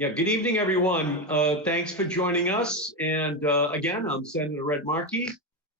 Yeah, good evening, everyone. Thanks for joining us. And again, I'm Senator Markey.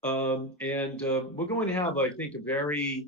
We're going to have, I think, a very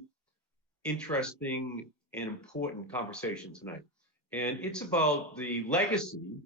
interesting and important conversation tonight. And it's about the legacy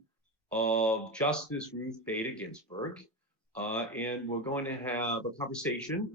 of Justice Ruth Bader Ginsburg. And we're going to have a conversation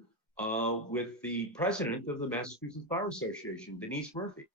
with the president of the Massachusetts Bar Association, Denise Murphy,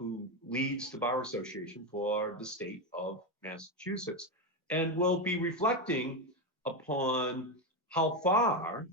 who leads the Bar Association for the state of Massachusetts. And we'll be reflecting upon how far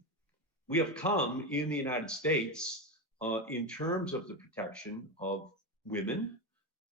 we have come in the United States in terms of the protection of women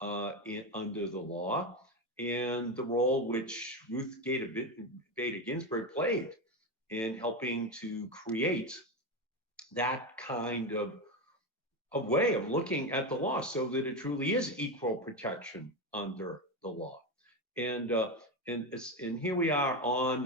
under the law and the role which Ruth Bader Ginsburg played in helping to create that kind of a way of looking at the law so that it truly is equal protection under the law. And here we are on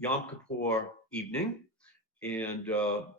Yom Kippur evening, and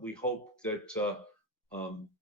we hope that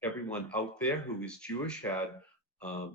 everyone out there who is Jewish had a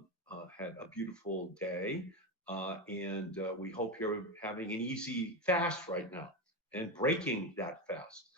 beautiful day, and we hope you're having an easy fast right now and breaking that fast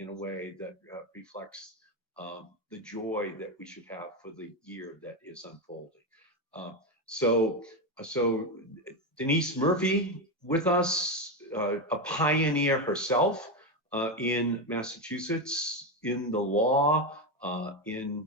in a way that reflects the joy that we should have for the year that is unfolding. So Denise Murphy with us, a pioneer herself in Massachusetts, in the law, in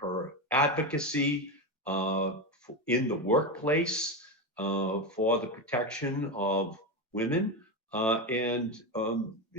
her advocacy, in the workplace for the protection of women. And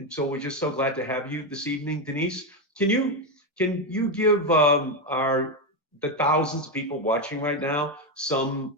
so we're just so glad to have you this evening, Denise. Can you give the thousands of people watching right now some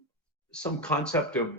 concept of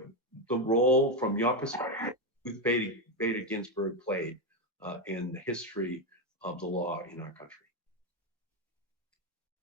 the role from your perspective Ruth Bader Ginsburg played in the history of the law in our country?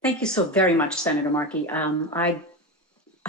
Thank you so very much, Senator Markey. I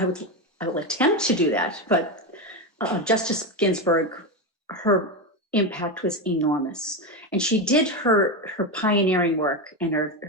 will attempt to do that, but Justice Ginsburg, her impact was enormous. And she did her pioneering work, and her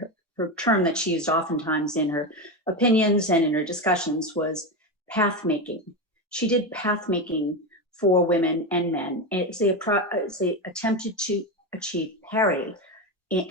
term that she used oftentimes in her opinions and in her discussions was path making. She did path making for women and men. And they attempted to achieve parity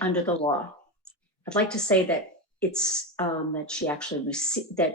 under the law. I'd like to say that it's that she actually that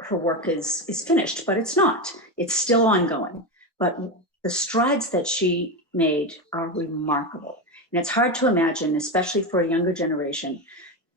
her work is finished, but it's not. It's still ongoing. But the strides that she made are remarkable. And it's hard to imagine, especially for a younger generation,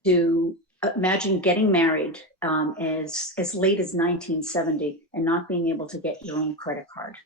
to imagine getting married as late as 1970 and not being able to get your own credit card,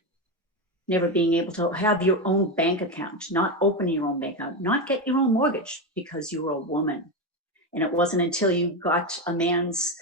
never being able to have your own bank account, not open your own bank account, not get your own mortgage because you were a woman. And it wasn't until you got a man's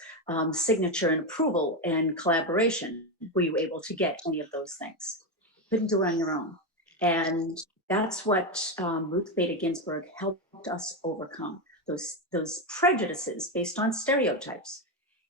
signature and approval and collaboration were you able to get any of those things. Couldn't do it on your own. And that's what Ruth Bader Ginsburg helped us overcome, those prejudices based on stereotypes.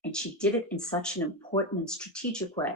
And she did it in such an important and strategic way.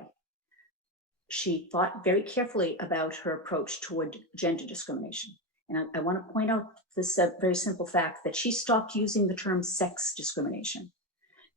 She thought very carefully about her approach toward gender discrimination. And I want to point out this very simple fact that she stopped using the term sex discrimination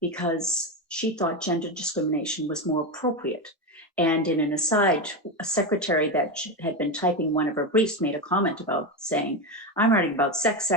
because she thought gender discrimination was more appropriate. And in an aside, a secretary that had been typing one of her briefs made a comment about saying, I'm writing about sex.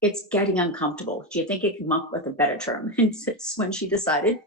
It's getting uncomfortable. Do you think it can come up with a better term? And it's when she decided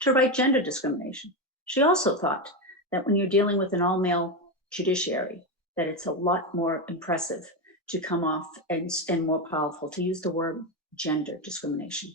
to write gender discrimination. She also thought that when you're dealing with an all-male judiciary, that it's a lot more impressive to come off and more powerful to use the word gender discrimination.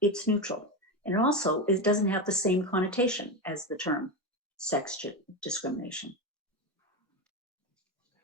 It's neutral. And also, it doesn't have the same connotation as the term sex discrimination.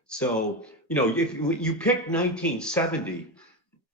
So, if you pick 1970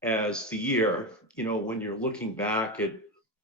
as the year, when you're looking back at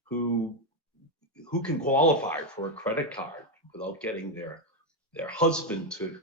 who can qualify for a credit card without getting their husband to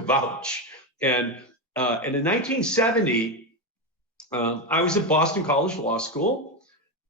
vouch. And in 1970, I was at Boston College Law School.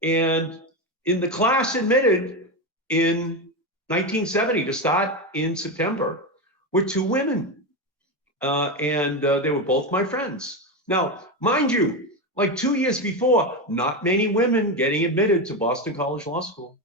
And in the class admitted in 1970 to start in September were two women. And they were both my friends. Now, mind you, Like 2 years before, not many women getting admitted to Boston College Law School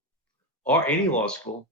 or any law school.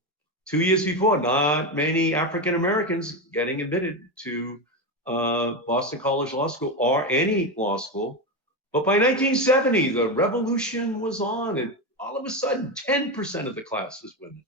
2 years before, not many African Americans getting admitted to Boston College Law School or any law school. But by 1970, the revolution was on, and all of a sudden, 10% of the class is women,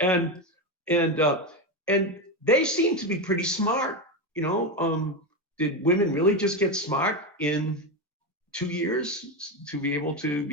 and and and they seem to be pretty smart. Did women really just get smart in 2 years to be able to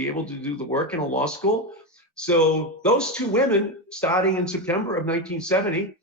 do the work in a law school? So those two women, starting in September of 1970,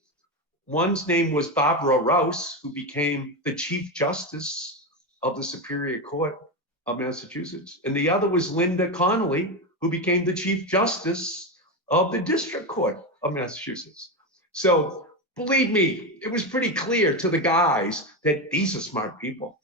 one's name was Barbara Rouse, who became the Chief Justice of the Superior Court of Massachusetts, and the other was Linda Connolly, who became the Chief Justice of the District Court of Massachusetts. So believe me, it was pretty clear to the guys that these are smart people,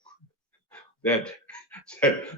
that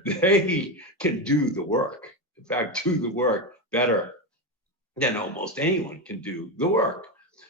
they can do the work. In fact, do the work better than almost anyone can do the work.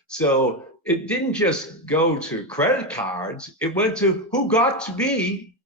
So it didn't just go to credit cards, it went to who got to be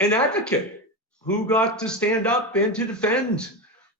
an advocate, who got to stand up and to defend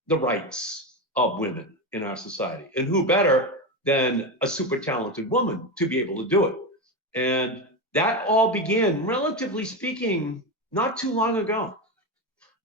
the rights of women in our society. And who better than a super talented woman to be able to do it? And that all began, relatively speaking, not too long ago.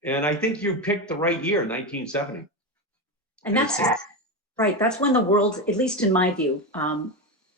And I think you picked the right year, 1970. And that's right. That's when the world, at least in my view,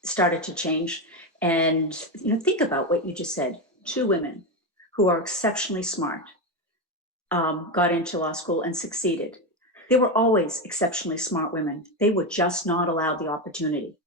started to change. And think about what you just said. Two women who are exceptionally smart got into law school and succeeded. They were always exceptionally smart women. They were just not allowed the opportunity.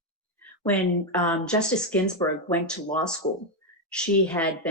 When Justice Ginsburg went to law school, she went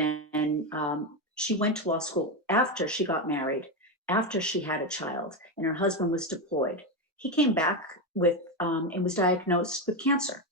to law school after she got married, after she had a child, and her husband was deployed. He came back with and was diagnosed with cancer,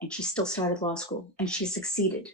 and she still started law school, and she succeeded.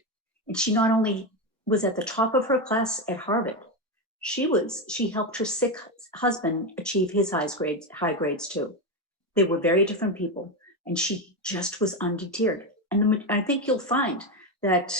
And she not only was at the top of her class at Harvard, she helped her sick husband achieve his high grades too. They were very different people, and she just was undeterred. And I think you'll find that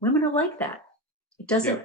women are like that. It doesn't,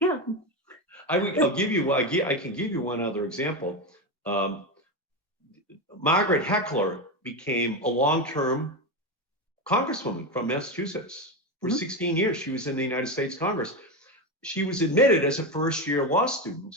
yeah. I can give you one other example. Margaret Heckler became a long-term congresswoman from Massachusetts. For 16 years, she was in the United States Congress. She was admitted as a first-year law student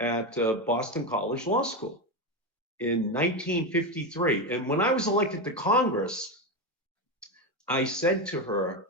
at Boston College Law School in 1953. And when I was elected to Congress, I said to her,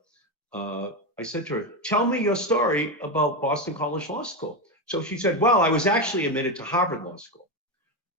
tell me your story about Boston College Law School. So she said, well, I was actually admitted to Harvard Law School.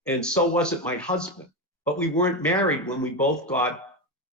And so wasn't my husband. But we weren't married when we both got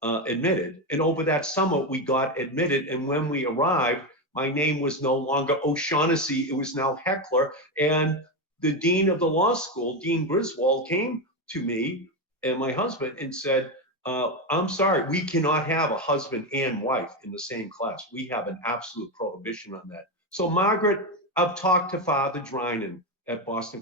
admitted. And over that summer, we got admitted. And when we arrived, my name was no longer O'Shaughnessy, it was now Heckler. And the dean of the law school, Dean Griswold, came to me and my husband and said, I'm sorry, we cannot have a husband and wife in the same class. We have an absolute prohibition on that. So Margaret, I've talked to Father Drinan at Boston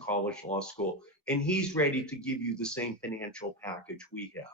College Law School, and he's ready to give you the same financial package we have.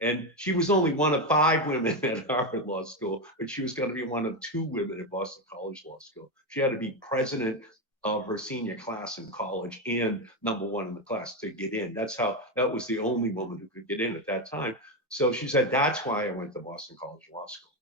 And she was only one of 5 women at Harvard Law School, but she was going to be one of 2 women at Boston College Law School. She had to be president of her senior class in college and #1 in the class to get in. That was the only woman who could get in at that time. So she said, that's why I went to Boston College Law School.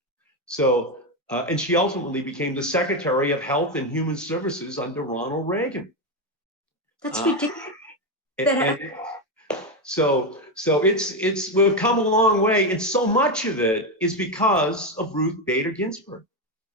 So, and she ultimately became the Secretary of Health and Human Services under Ronald Reagan. That's ridiculous. So we've come a long way, and so much of it is because of Ruth Bader Ginsburg.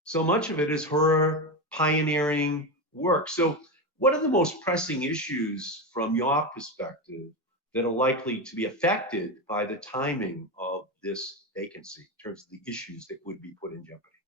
So much of it is her pioneering work. So what are the most pressing issues from your perspective that are likely to be affected by the timing of this vacancy in terms of the issues that would be put in jeopardy?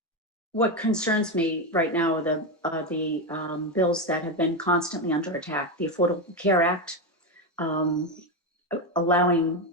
What concerns me right now are the bills that have been constantly under attack. The Affordable Care Act, allowing,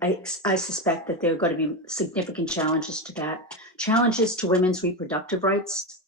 I suspect that there are going to be significant challenges to that, challenges to women's reproductive rights.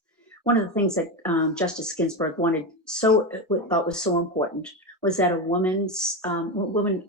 One of the things that Justice Ginsburg thought was so important was that a woman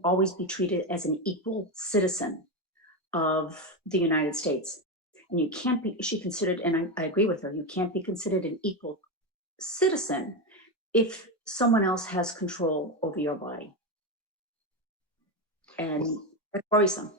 always be treated as an equal citizen of the United States. And you can't be, she considered, and I agree with her, you can't be considered an equal citizen if someone else has control over your body. And that's worrisome.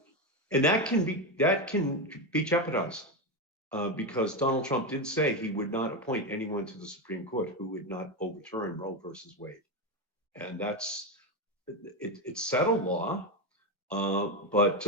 And that can be jeopardized because Donald Trump did say he would not appoint anyone to the Supreme Court who would not overturn Roe versus Wade, and it's settled law, but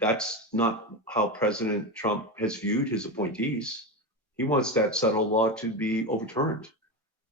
that's not how President Trump has viewed his appointees. He wants that settled law to be overturned,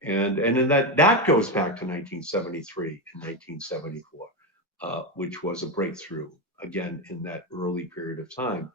and then that goes back to 1973 and 1974. Which was a breakthrough again in that early period of time.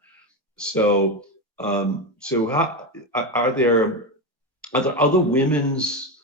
So, how, are there other women's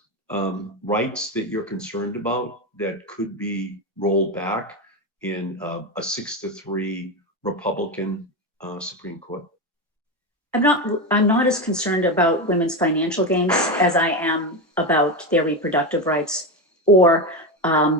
rights that you're concerned about that could be rolled back in a 6-3 Republican Supreme Court? I'm not as concerned about women's financial gains as I am about their reproductive rights or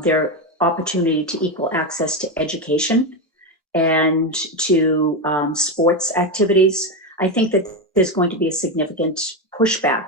their opportunity to equal access to education and to sports activities. I think that there's going to be a significant pushback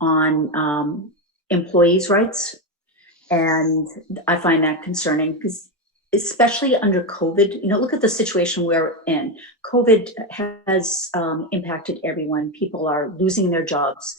on employees' rights. And I find that concerning because especially under COVID, look at the situation we're in. COVID has impacted everyone. People are losing their jobs.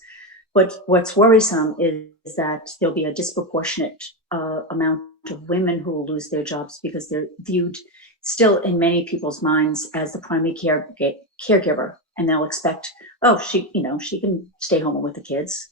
But what's worrisome is that there'll be a disproportionate amount of women who will lose their jobs because they're viewed still in many people's minds as the primary caregiver, and they'll expect, oh, she can stay home with the kids,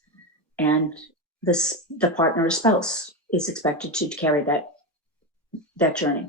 and the partner or spouse is expected to carry that journey,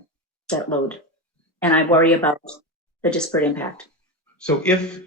that load, and I worry about the disparate impact. So if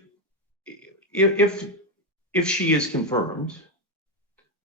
she is confirmed,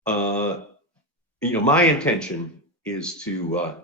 my intention is to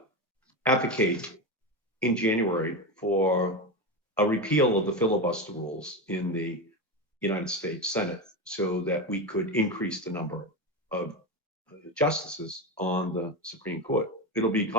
advocate in January for a repeal of the filibuster rules in the United States Senate so that we could increase the number of justices on the Supreme Court. It'll be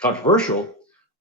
controversial,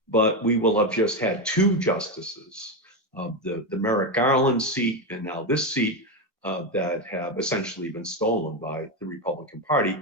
but we will have just had 2 justices of the Merrick Garland seat and now this seat that have essentially been stolen by the Republican Party.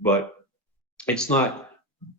But it's not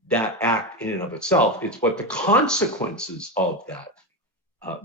that act in and of itself, it's what the consequences of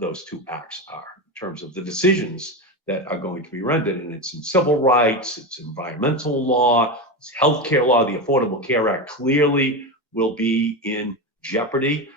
those 2 acts are in terms of the decisions that are going to be rendered. And it's in civil rights, it's environmental law, it's healthcare law. The Affordable Care Act clearly will be in jeopardy.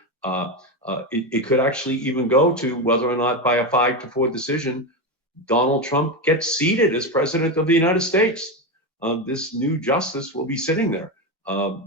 It could actually even go to whether or not by a 5-4 decision, Donald Trump gets seated as president of the United States. This new justice will be sitting there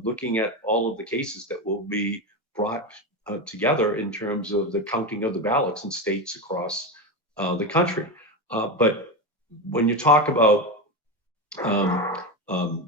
looking at all of the cases that will be brought together in terms of the counting of the ballots in states across the country. But when you talk about a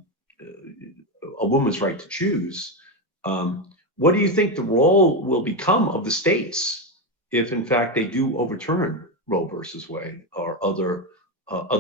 woman's right to choose, what do you think the role will become of the states if, in fact, they do overturn Roe versus Wade or other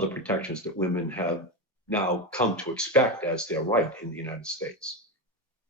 protections that women have now come to expect as their right in the United States?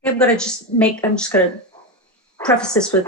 I'm just going to preface this with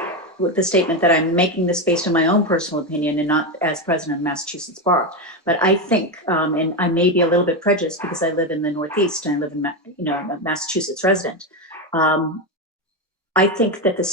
the statement that I'm making this based on my own personal opinion and not as president of Massachusetts Bar. But I think, and I may be a little bit prejudiced because I live in the Northeast and I live in, I'm a Massachusetts resident. I think that the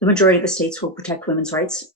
majority of the states will protect women's rights,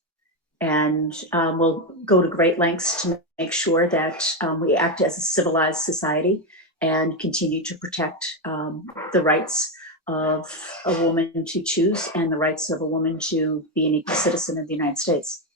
and will go to great lengths to make sure that we act as a civilized society and continue to protect the rights of a woman to choose and the rights of a woman to be an equal citizen of the United States.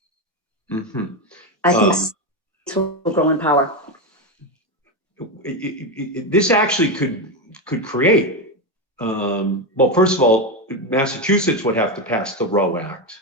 Mm-hmm. I think states will grow in power. This actually could create, well, first of all, Massachusetts would have to pass the Roe Act.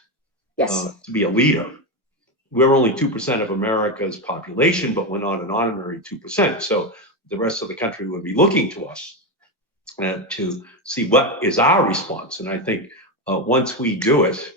Yes. To be a leader. We're only 2% of America's population, but we're not an honorary 2%. So the rest of the country would be looking to us to see what is our response. And I think once we do it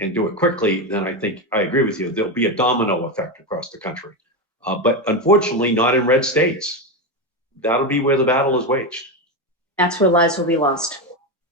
and do it quickly, then I think I agree with you. There'll be a domino effect across the country. But unfortunately, not in red states. That'll be where the battle is waged. That's where lives will be lost.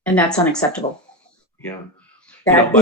And that's unacceptable. Yeah. Yeah.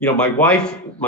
You know, my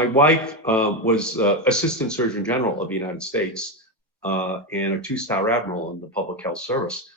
wife was Assistant Surgeon General of the United States and a two-star admiral in the Public Health Service.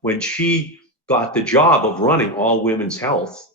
When she got the job of running all women's health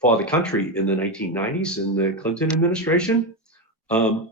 for the country in the 1990s in the Clinton administration, um,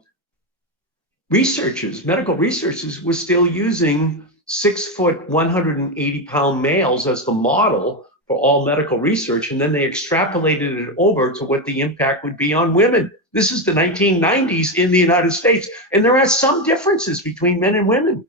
medical researchers were still using 6 foot, 180-pound males as the model for all medical research, and then they extrapolated it over to what the impact would be on women. This is the 1990s in the United States, and there are some differences between men and women.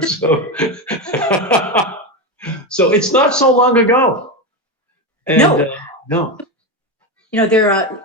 So, so it's not so long ago. And No, no, there are,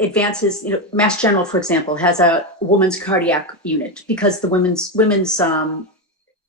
advances, Mass General, for example, has a women's cardiac unit because the women's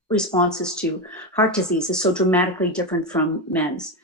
responses to heart disease is so dramatically different from men's.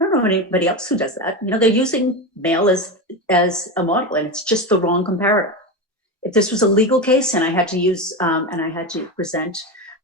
I don't know anybody else who does that. They're using male as a model, and it's just the wrong comparator. If this was a legal case and I had to use, and I had to present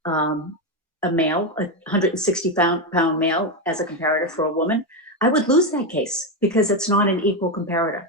a male, a 160-pound male as a comparator for a woman, I would lose that case because it's not an equal comparator.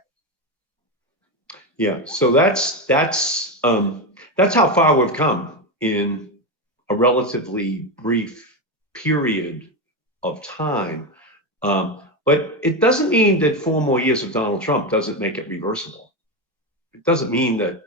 Yeah, so that's how far we've come in a relatively brief period of time. But it doesn't mean that 4 more years of Donald Trump doesn't make it reversible. It doesn't mean that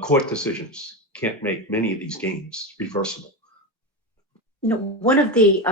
court decisions can't make many of these gains reversible. One of the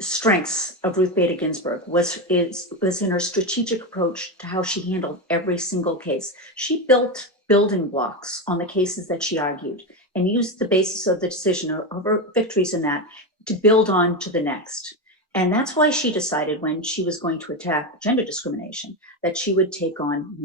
strengths of Ruth Bader Ginsburg was in her strategic approach to how she handled every single case. She built building blocks on the cases that she argued and used the basis of the decision of her victories in that to build on to the next. And that's why she decided when she was going to attack gender discrimination that she would take on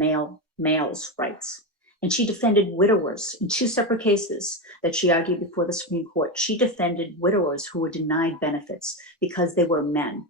males' rights. And she defended widowers in 2 separate cases that she argued before the Supreme Court. She defended widowers who were denied benefits because they were men.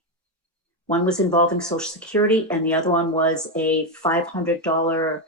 One was involving Social Security, and the other one was a $500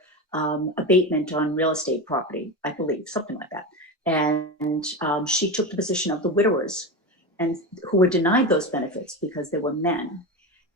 abatement on real estate property, I believe, something like that. And she took the position of the widowers and who were denied those benefits because they were men,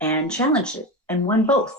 and challenged it and won both.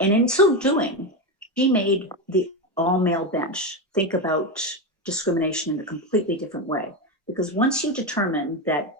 And in so doing, she made the all-male bench think about discrimination in a completely different way. Because once you determine that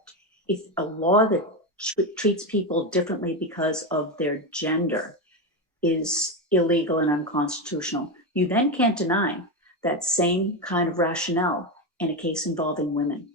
if a law that treats people differently because of their gender is illegal and unconstitutional, you then can't deny that same kind of rationale in a case involving women.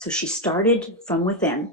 So she started from within,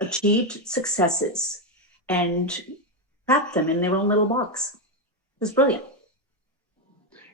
achieved successes, and trapped them in their own little box. It was brilliant.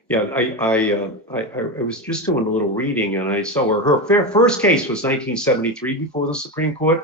Yeah, I was just doing a little reading, and I saw her first case was 1973 before the Supreme Court,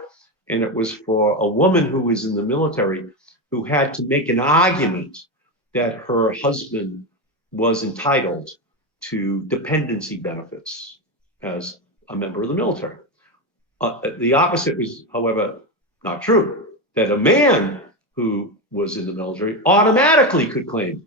and it was for a woman who was in the military who had to make an argument that her husband was entitled to dependency benefits as a member of the military. The opposite was, however, not true, that a man who was in the military automatically could claim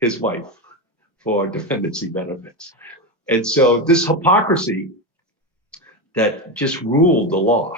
his wife for dependency benefits. And so this hypocrisy that just ruled the law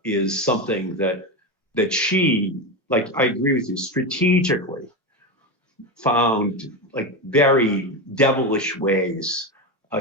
is something that she, like, I agree with you, strategically found like very devilish ways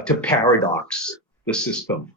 to paradox the system,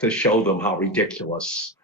to show them how ridiculous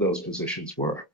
those positions were.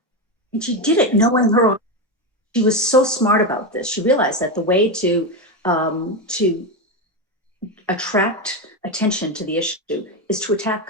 And she did it knowing her own. She was so smart about this. She realized that the way to attract attention to the issue is to attack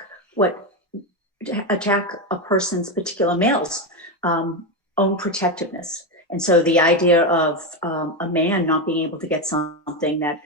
a person's particular male's own protectiveness. And so the idea of a man not being able to get something that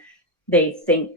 they think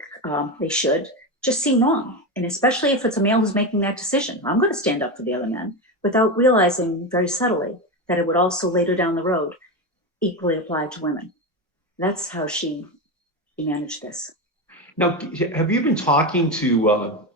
they should just seem wrong. And especially if it's a male who's making that decision, I'm going to stand up for the other men, without realizing very subtly that it would also later down the road equally apply to women. That's how she managed this. Now, have you been talking to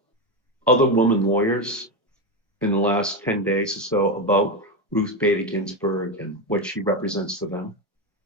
other women lawyers in the last 10 days or so about Ruth Bader Ginsburg and what she represents to them?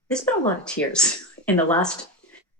There's been a lot of tears in the last,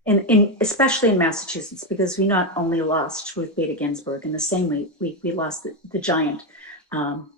especially in Massachusetts, because we not only lost Ruth Bader Ginsburg, in the same way we lost the giant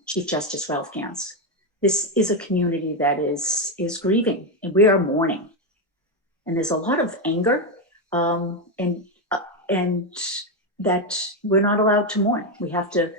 Chief Justice Ralph Gans. this is a community that is grieving, and we are mourning. And there's a lot of anger, and that we're not allowed to mourn. We have to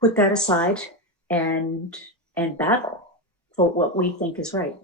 put that aside and battle for what we think is right.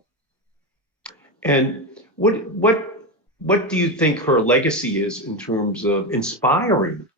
And what do you think her legacy is in terms of inspiring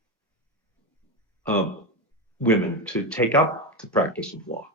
women to take up the practice of law?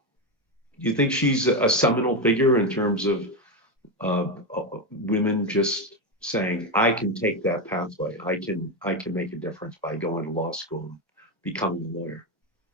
Do you think she's a seminal figure in terms of women just saying, I can take that pathway. I can make a difference by going to law school and becoming a lawyer?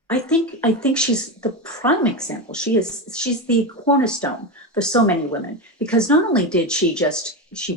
I think she's the prime example. She's the cornerstone for so many women, because not only did she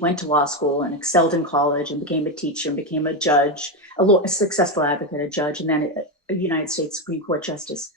went to law school and excelled in college and became a teacher and became a judge, a successful advocate, a judge, and then a United States Supreme Court justice.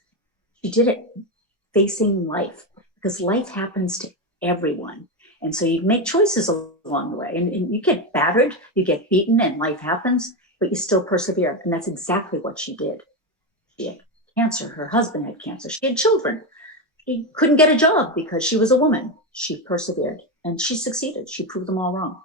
She did it facing life, because life happens to everyone. And so you make choices along the way, and you get battered, you get beaten, and life happens, but you still persevere. And that's exactly what she did. She had cancer. Her husband had cancer. She had children. She couldn't get a job because she was a woman. She persevered, and she succeeded. She proved them all wrong.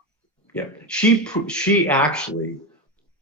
Yeah, she actually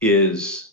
is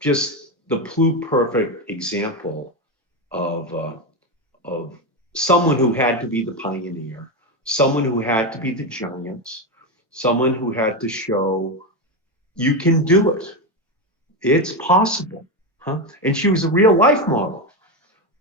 just the pluperfect example of someone who had to be the pioneer, someone who had to be the giant, someone who had to show you can do it. It's possible. Huh? And she was a real life model,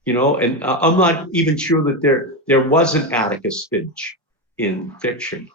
and I'm not even sure that there was an Atticus Finch in fiction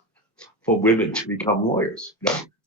for women to become lawyers.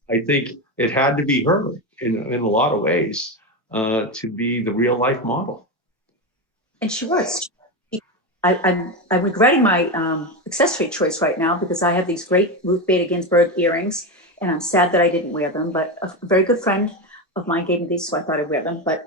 I think it had to be her in a lot of ways to be the real life model. And she was. I'm regretting my accessory choice right now, because I have these great Ruth Bader Ginsburg earrings, and I'm sad that I didn't wear them, but a very good friend of mine gave me these, so I thought I'd wear them. But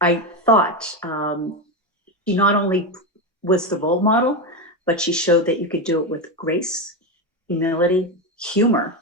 I thought she not only was the role model, but she showed that you could do it with grace, humility, humor,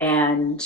and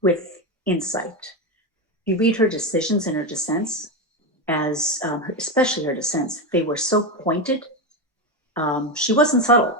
with insight. You read her decisions and her dissents, especially her dissents, they were so pointed. She wasn't subtle.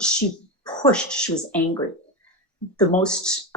She pushed. She was angry. The most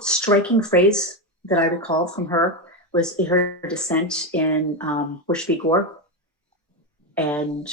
striking phrase that I recall from her was in her dissent in Bush v. Gore. And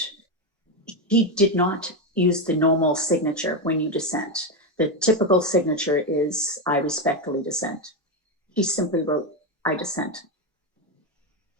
he did not use the normal signature when you dissent. The typical signature is, I respectfully dissent. He simply wrote, I dissent.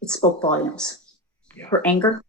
It spoke volumes. Yeah. Her anger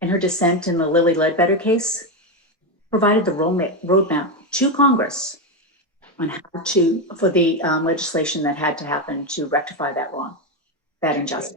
and her dissent in the Lilly Ledbetter case provided the roadmap to Congress on how for the legislation that had to happen to rectify that wrong, that injustice.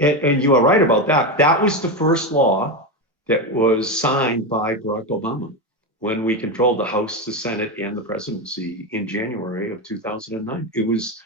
And you are right about that. That was the first law that was signed by Barack Obama when we controlled the House, the Senate, and the presidency in January of 2009. It was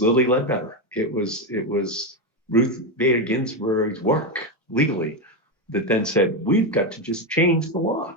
Lilly Ledbetter. It was Ruth Bader Ginsburg's work legally that then said, we've got to just change the law.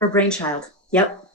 Her brainchild. Yep.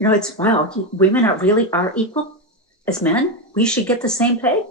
It's wow. Women are equal as men. We should get the same pay.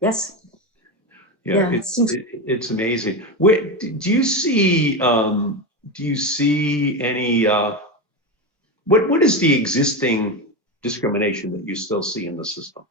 Yes. Yeah, it's amazing. Do you see any? What is the existing discrimination that you still see in the system?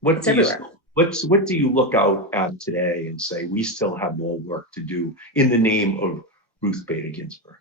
What do you look out at today and say we still have more work to do in the name of Ruth Bader Ginsburg?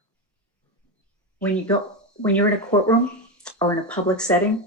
When you're in a courtroom or in a public setting,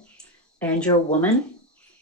and you're a woman,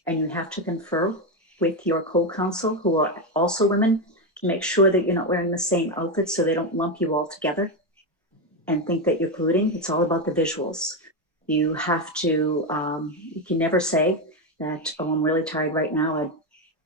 and you have to confer with your co-counsel who are also women to make sure that you're not wearing the same outfit so they don't lump you all together and think that you're colluding. It's all about the visuals. You have to, you can never say that, oh, I'm really tired right now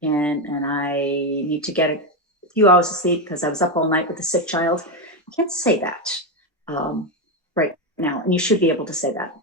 and I need to get a few hours of sleep because I was up all night with a sick child. You can't say that right now, and you should be able to say that,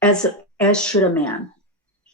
as should a man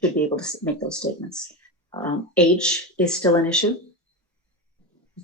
should be able to make those statements. Age is still an issue.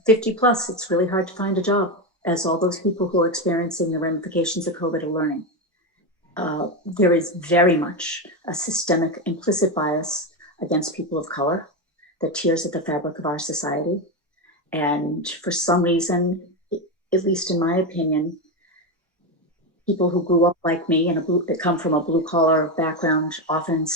50 plus, it's really hard to find a job, as all those people who are experiencing the ramifications of COVID are learning. There is very much a systemic implicit bias against people of color. that tears at the fabric of our society. And for some reason, at least in my opinion, people who grew up like me and that come from a blue collar background often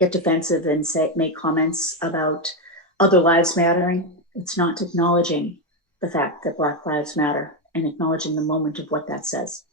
get defensive and make comments about other lives mattering. It's not acknowledging the fact that Black lives matter and acknowledging the moment of what that says.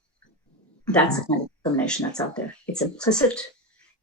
That's the kind of discrimination that's out there. It's implicit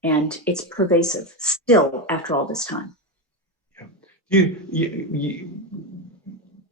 and it's pervasive still after all this time.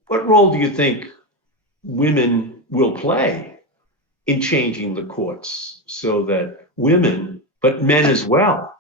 What role do you think women will play in changing the courts so that women, but men as well,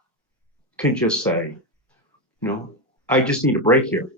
can just say, I just need a break here.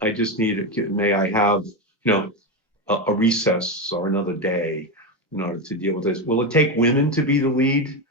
I just may I have, a recess or another day in order to deal with this? Will it take women to be the lead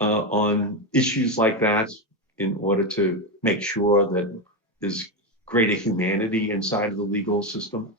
on issues like that in order to make sure that there's greater humanity inside of the legal system?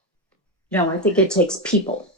No, I think it takes people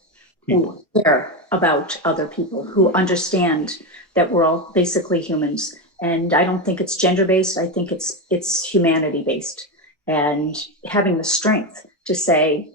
who care about other people, who understand that we're all basically humans. And I don't think it's gender-based. I think it's humanity-based. And having the strength to say,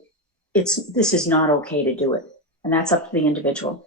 this is not okay to do it. And that's up to the individual.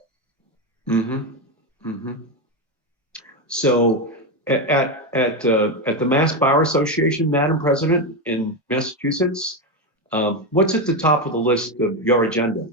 Mm-hmm. Mm-hmm. So at the Mass Bar Association, Madam President, in Massachusetts, what's at the top of the list of your agenda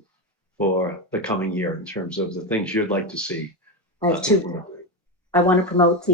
for the coming year in terms of the things you'd like to see? I have two. I want to promote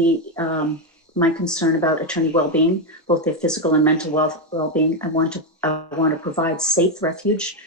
my concern about attorney well-being, both their physical and mental well-being. I want to provide safe refuge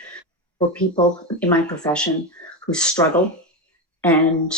for people in my profession who struggle, and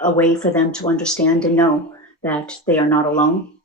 a way for them to understand and know that they are not alone.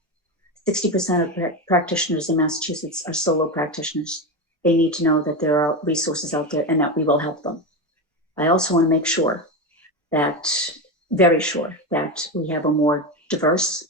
60% of practitioners in Massachusetts are solo practitioners. They need to know that there are resources out there and that we will help them. I also want to make very sure that we have a more diverse,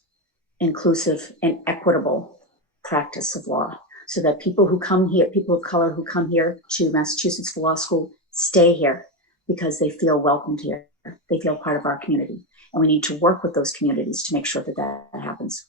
inclusive, and equitable practice of law, so that people of color who come here to Massachusetts for law school stay here because they feel welcomed here. They feel part of our community. And we need to work with those communities to make sure that happens.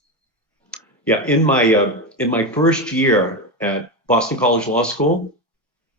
Yeah, in my first year at Boston College Law School,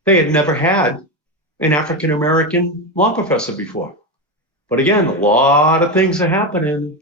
they had never had an African-American law professor before. But again, a lot of things are happening.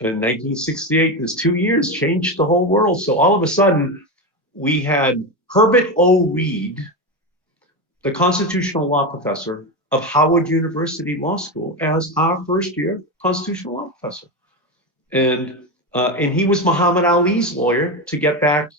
In 1968, this 2 years changed the whole world. So all of a sudden, we had Herbert O. Reed, the constitutional law professor of Howard University Law School, as our first year constitutional law professor. And he was Muhammad Ali's lawyer to get back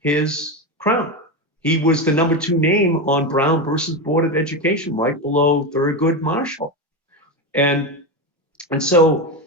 his crown. He was the number 2 name on Brown versus Board of Education, right below Thurgood Marshall. And so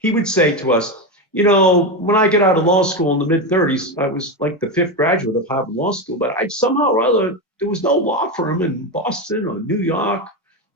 he would say to us, when I get out of law school in the mid-30s, I was like the 5th graduate of Harvard Law School, but I somehow or other, there was no law firm in Boston or New York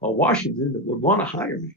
or Washington that would want to hire me.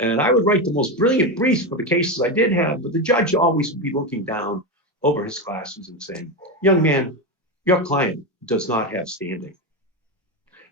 And I would write the most brilliant briefs for the cases I did have, but the judge always would be looking down over his glasses and saying, young man, your client does not have standing.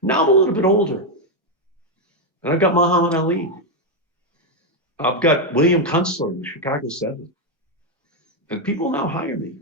Now I'm a little bit older, and I've got Muhammad Ali. I've got William Kunstler in the Chicago 7. And people now hire me.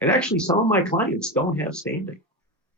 And actually, some of my clients don't have standing.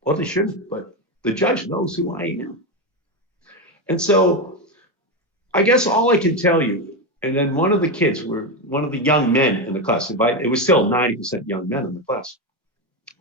Well, they shouldn't, but the judge knows who I am. And so I guess all I can tell you, and then one of the young men in the class, it was still 90% young men in the class,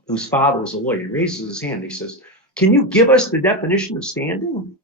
whose father was a lawyer. He raises his hand. He says, can you give us the definition of standing?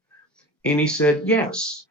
And he said, yes.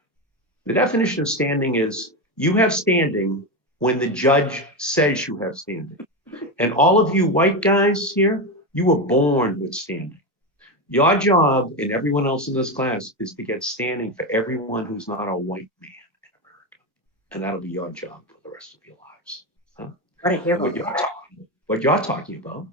The definition of standing is you have standing when the judge says you have standing. And all of you white guys here, you were born with standing. Your job and everyone else in this class is to get standing for everyone who's not a white man in America. And that'll be your job for the rest of your lives. Huh? Right here. What you're talking about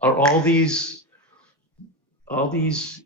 are all these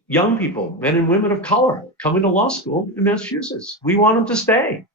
young people, men and women of color, coming to law school in Massachusetts. We want them to stay.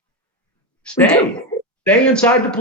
Stay inside the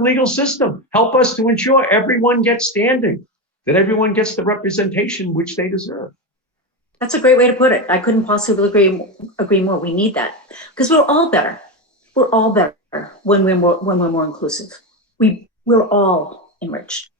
legal system. Help us to ensure everyone gets standing, that everyone gets the representation which they deserve. That's a great way to put it. I couldn't possibly agree more. We need that because we're all better. We're all better when we're more inclusive. We're all enriched.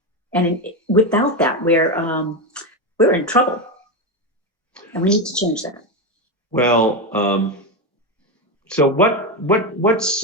without that, we're in trouble, and we need to change that. Well, so what's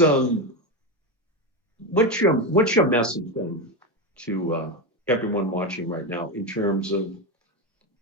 your message then to everyone watching right now in terms of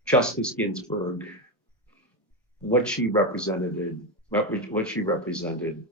Justice Ginsburg, what she represented,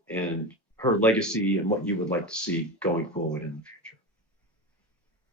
and her legacy, and what you would like to see going forward in the future?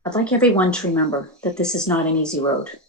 I'd like everyone to remember that this is not an easy road,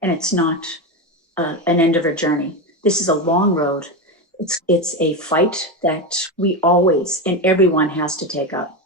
and it's not an end of a journey. This is a long road. It's a fight that we always and everyone has to take up.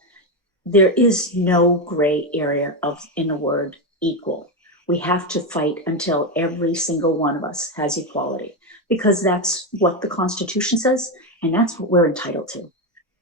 There is no gray area in the word equal. We have to fight until every single one of us has equality, because that's what the Constitution says, and that's what we're entitled to.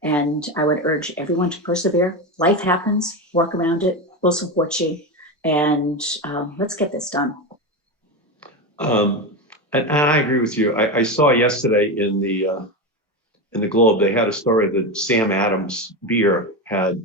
And I would urge everyone to persevere. Life happens, work around it. We'll support you, and let's get this done. And I agree with you. I saw yesterday in the Globe, they had a story that Sam Adams beer had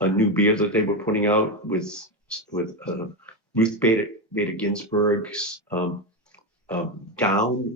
a new beer that they were putting out with Ruth Bader Ginsburg's gown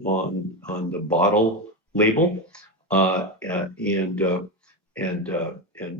on the bottle label, and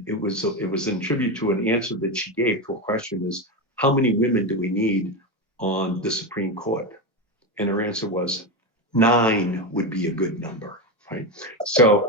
it was in tribute to an answer that she gave to a question: is how many women do we need on the Supreme Court? And her answer was 9 would be a good number, right? So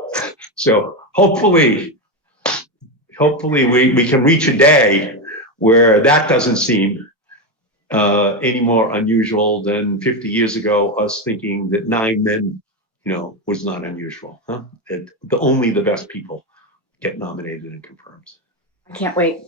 hopefully we can reach a day where that doesn't seem any more unusual than 50 years ago, us thinking that 9 men, was not unusual, huh? That only the best people get nominated and confirmed. I can't wait.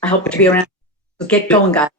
I hope to be around. So get going, guys.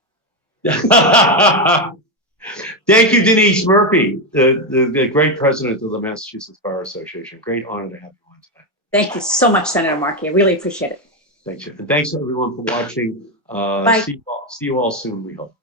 Thank you, Denise Markey, the great president of the Massachusetts Bar Association. Great honor to have you on today. Thank you so much, Senator Markey. I really appreciate it. Thanks. And thanks everyone for watching. Bye. See you all soon, we hope.